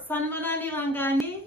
Sanibonani bangani,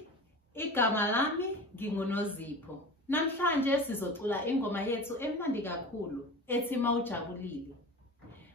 igama lami nginguNozipho. Namhlanje sizocula ingoma yethu emnandi kakhulu ethi Mawujabulile.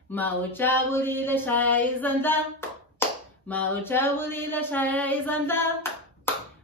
Mawujabulile shaya izandla. Mawujabulile shaya izandla.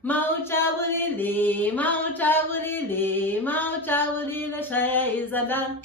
Mawujabulile, mawujabulile, mawujabulile shaya izandla.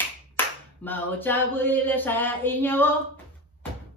Mawujabulile shaya inyawo.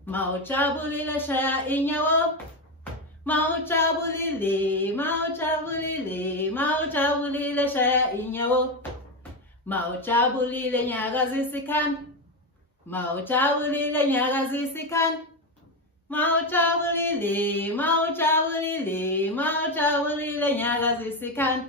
Mawujabulile shaya inyawo. Mawujabulile, mawujabulile, mawujabulile shaya inyawo. Mawujabulile nyakazisa ikhanda. Mawujabulile nyakazisa ikhanda. Mawujabulile, mawujabulile, mawujabulile nyakazisa ikhanda.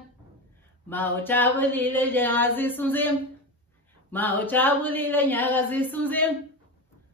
Mawujabulile nyakazisa umzimba. Mawujabulile nyakazisa umzimba.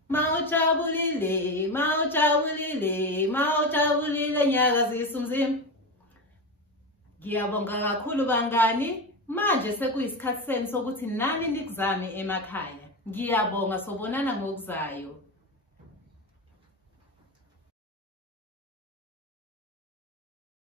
Mawujabulile, mawujabulile, mawujabulile nyakazisa umzimba. Ngiyabonga kakhulu bangani, manje sekuyisikhathi senu sokuthi nani nikuzame emakhaya. Ngiyabonga, sobonana ngokuzayo.